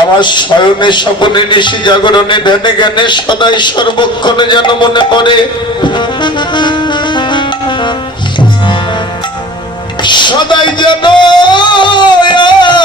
আমার শয়নে স্বপনে নিশি জাগরণে ধ্যানে জ্ঞানে সদাই সর্বক্ষণে যেন মনে পড়ে, সদাই যেন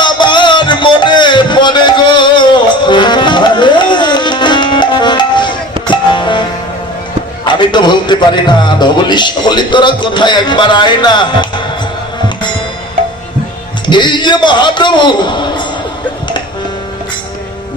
আমার মনে পড়ে গো। আমি তো বলতে পারি না, ধবলি সকলি তোরা কোথায় একবার আয় না। এই যে মহাপ্রভু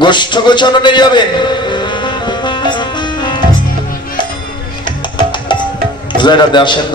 গোষ্ঠ গোচরণে যাবে, আসেন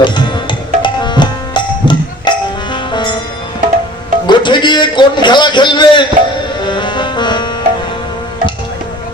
গোঠে গিয়ে কোন খেলা খেলবে?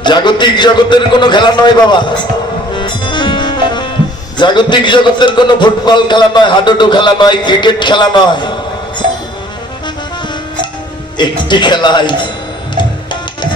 জাগতিক জগতের কোনো খেলা নয় বাবা, জাগতিক জগতের কোনো ফুটবল খেলা নয়, হাডুডু খেলা নয়, ক্রিকেট খেলা নয়। একটি খেলাই,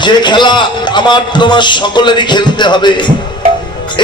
যে খেলা আমার তোমার সকলেরই খেলতে হবে।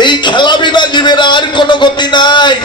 এই খেলা বিনা জীবের আর কোনো গতি নাই।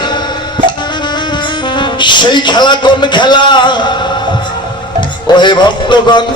সেই খেলা কোন খেলা? ওহে ভক্তগণ,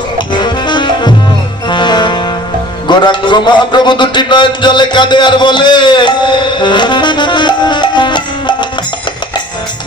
গৌরাঙ্গ মহাপ্রভু দুটি নয়ন জলে কাঁদে আর বলে,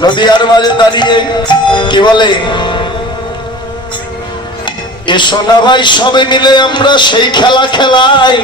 নদীর মাঝে দাঁড়িয়ে কি বলে, এসো না ভাই সবে মিলে আমরা সেই খেলা খেলাই।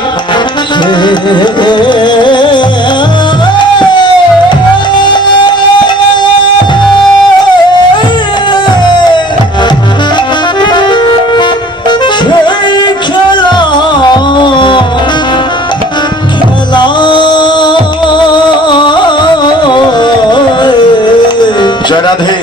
জয় রাধে।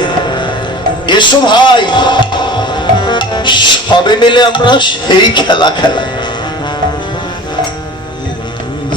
এসো ভাই সবে মিলে আমরা সেই খেলা খেলাই,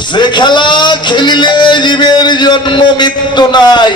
যে খেলা খেলিলে জীবের জন্ম মৃত্যু নাই।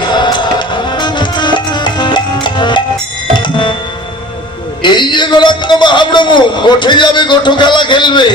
এই যে গৌরাঙ্গ মহাপ্রভু গোঠে যাবে, গোঠ খেলা খেলবে,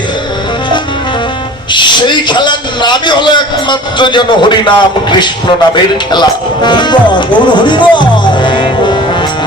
সেই খেলার নামই হলো একমাত্র যেন হরিনাম কৃষ্ণ নামের খেলা।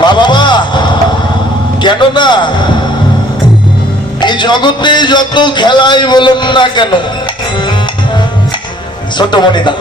মা বাবা, কেন না এই জগতে যত খেলাই বলুন না কেন, ছোট মনিদা,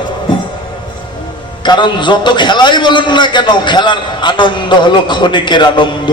কারণ যত খেলাই বলুন না কেন, খেলার আনন্দ হলো ক্ষণিকের আনন্দ।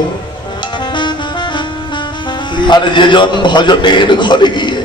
আর যেজন ভজনের ঘরে গিয়ে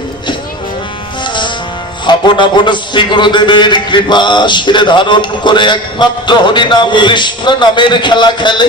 আপন আপন শ্রী গুরুদেবের কৃপা শিরে ধারণ করে একমাত্র হরিনাম কৃষ্ণ নামের খেলা খেলে,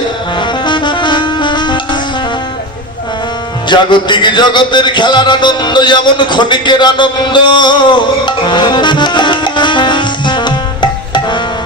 জাগতিক জগতের খেলার আনন্দ যেমন ক্ষণিকের আনন্দ,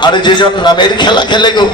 আর যেজন নামের খেলা খেলে গো,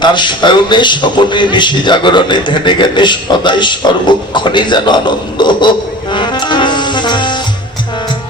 তার শয়নে স্বপনে নিশি জাগরণে ধ্যানে জ্ঞানে সদাই সর্বক্ষণই যেন আনন্দ,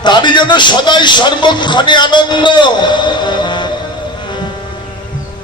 তারই যেন সদাই সর্বক্ষণে আনন্দ।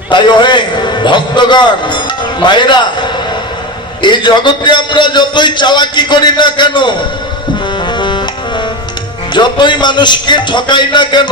তাই ওহে ভক্তগণ, মায়েরা, এই জগতে আমরা যতই চালাকি করি না কেন, যতই মানুষকে ঠকাই না কেন,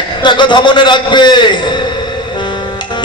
একটা কথা মনে রাখবে,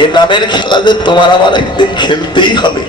এ নামের খেলাতে তোমার আমার একদিন খেলতেই হবে।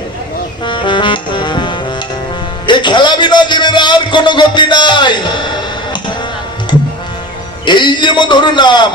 এই খেলা বিনা জীবের আর কোনো গতি নাই। এই যে মধুর নাম,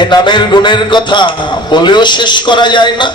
এ নামের গুণের কথা বলেও শেষ করা যায় না,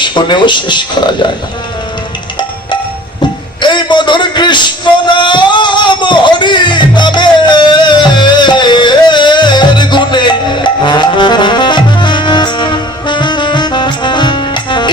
শুনেও শেষ করা যায় না। এই মধুর কৃষ্ণ নাম হরি নামের গুণে,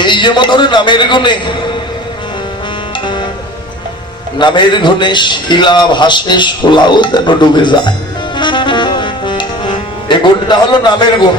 এই যে মধুর নামের গুণে, নামের গুণে শিলা ভাসে শোলাও যেন ডুবে যায়। এই গুণটা হলো নামের গুণ,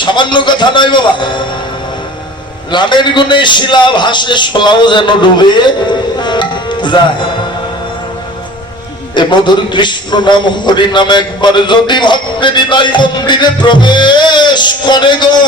সামান্য কথা নয় বাবা। নামের গুণে শিলা ভাসে শোলাও যেন ডুবে যায়। এ মধুর কৃষ্ণ নাম হরি নাম একবার যদি ভক্তে হৃদয় মন্দিরে প্রবেশ করে গো,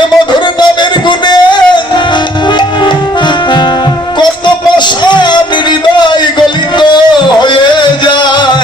এ মধুর নামের গুণে কত পাষাণ হৃদয় গলিত হয়ে যায়।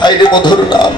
হাইরে মধুর নাম,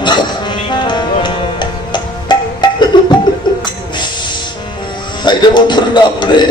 হাইরে মধুর নাম রে।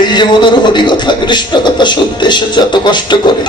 এই যে মধুর হরি কথা কৃষ্ণ কথা শুনতে এসেছে এত কষ্ট করে,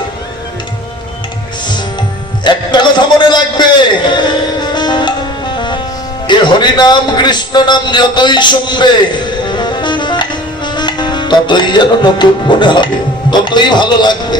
একটা কথা মনে রাখবে, এ হরি নাম কৃষ্ণ নাম যতই শুনবে ততই যেন নতুন মনে হবে, ততই ভালো লাগবে।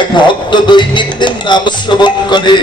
এক ভক্ত দৈনিক দিন নাম শ্রবণ করে,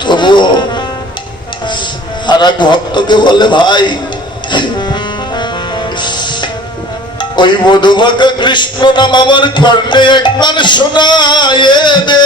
তবুও আর এক ভক্তকে বলে, ভাই ওই মধুমাখা কৃষ্ণ নাম আমার কর্ণে একবার শোনায়ে দে।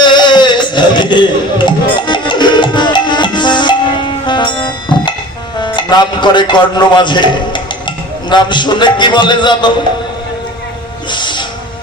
নাম করে কর্ণ মাঝে, নাম শুনে কি বলে জানো,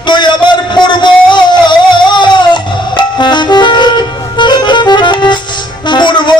তুই আমার পূর্ব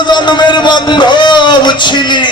জন্মের বান্ধব ছিলি,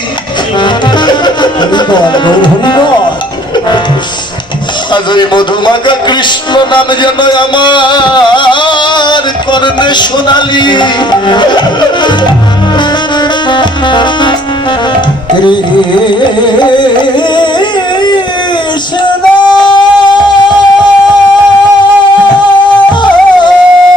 আজ ওই মধুমাখা কৃষ্ণ নাম যেন আমার কর্ণে শোনালি।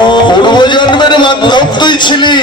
পূর্বজন্মের বান্ধব তুই ছিলি,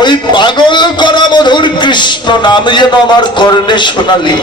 ওই পাগল করা মধুর কৃষ্ণ নাম যেন আমার কর্ণে শোনালি।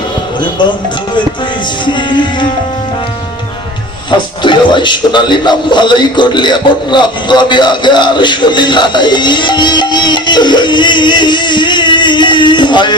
আজ তুই আমায় শোনালি, নাম ভালোই করলি, এমন নাম তো আমি আগে আর শুনি নাই।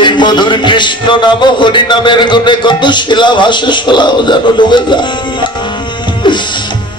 এই মধুর কৃষ্ণ নাম হরি নামের গুণে কত শিলা ভাসে, শোলাও যেন ডুবে যায়,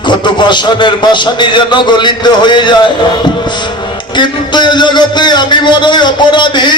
কত পাষাণের পাষাণী যেন গলিত হয়ে যায়। কিন্তু এ জগতে আমি বড়ই অপরাধী,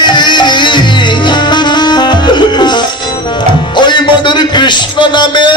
ওই মধুর কৃষ্ণ নামে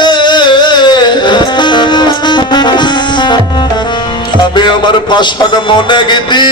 আমি আমার পাষাণ মনে গীতি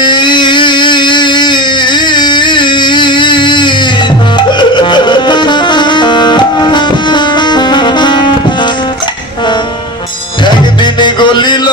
একদিনে গলিল,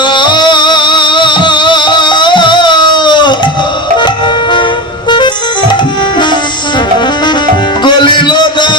গলিল না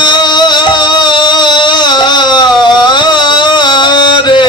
রে,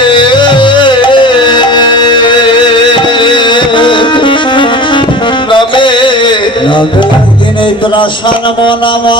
নামে দিনে প্রাসান মনামা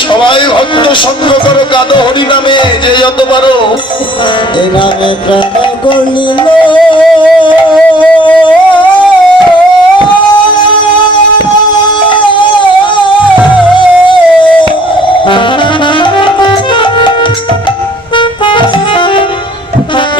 সবাই ভক্ত সঙ্গ করো, কাঁদো হরি নামে যে যত পারো। এই নামে প্রাণ গলিল,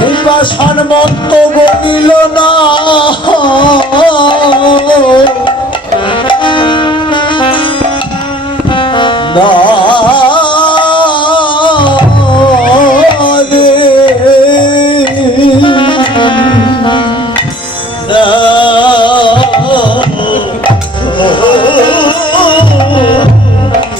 এই প্রাসান মন্ত গলিল না,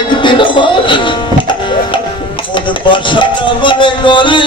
একদিন আমার পাশাটা মানে গলি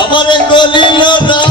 আমার গলিল না,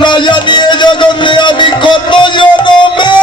না জানিয়ে জগতে আমি কত জনমে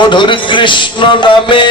মধুর কৃষ্ণ নামে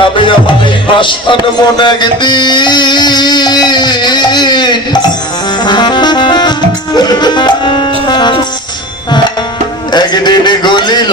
আমি আমার এই পাষাণ মন একদিন গলিল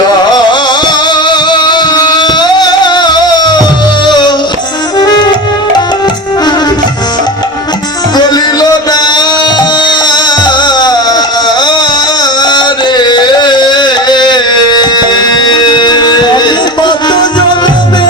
না রে কত জন্মে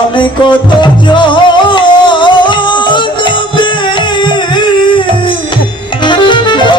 আমি কত জন্মে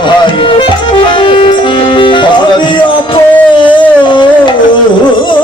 ভাই আমি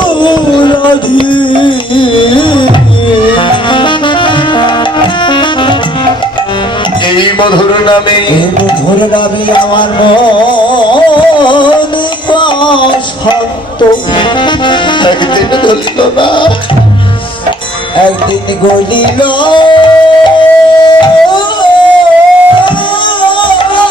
অপরাধী এই মধুর নামে ধরে নামি আমার মন শান্ত একদিন গলিল না একদিন গলিল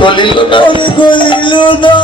গলিল না গলিল না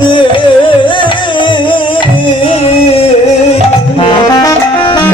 রে।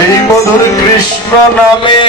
এই মধুর কৃষ্ণ নামে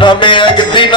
নামে একদিন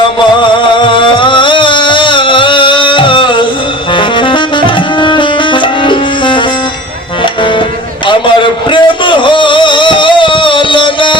আমার প্রেম হল না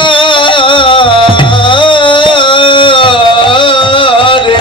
রে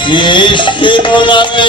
কৃষ্ণ নামে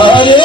আরে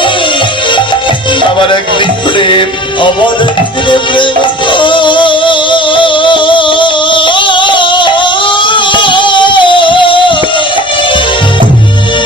আমার একদিন প্রেম আমার প্রেম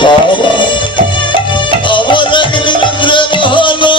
বাবা আমার একদিন প্রেম হলো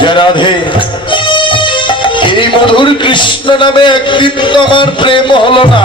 যে রাধে এই মধুর কৃষ্ণ নামে একদিন তো আমার প্রেম হলো না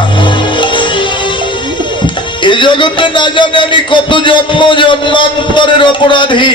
এই জগতে না জানে আমি কত জন্ম জন্মান্তরের অপরাধী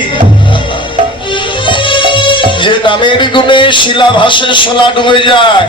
যে নামের গুণে শিলা ভাসে সোলা ডুবে যায়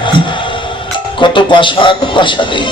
কত পাষাণী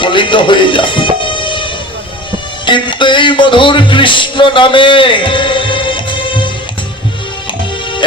গলিত হয়ে যায় কিন্তু এই মধুর কৃষ্ণ নামে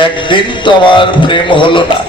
একদিন তো আমার প্রেম হলো না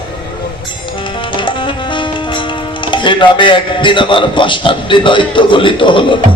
এই নামে একদিন আমার পাষাণ হৃদয় তো গলিত হলো না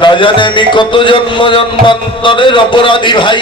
না জানে আমি কত জন্ম জন্মান্তরের অপরাধী ভাই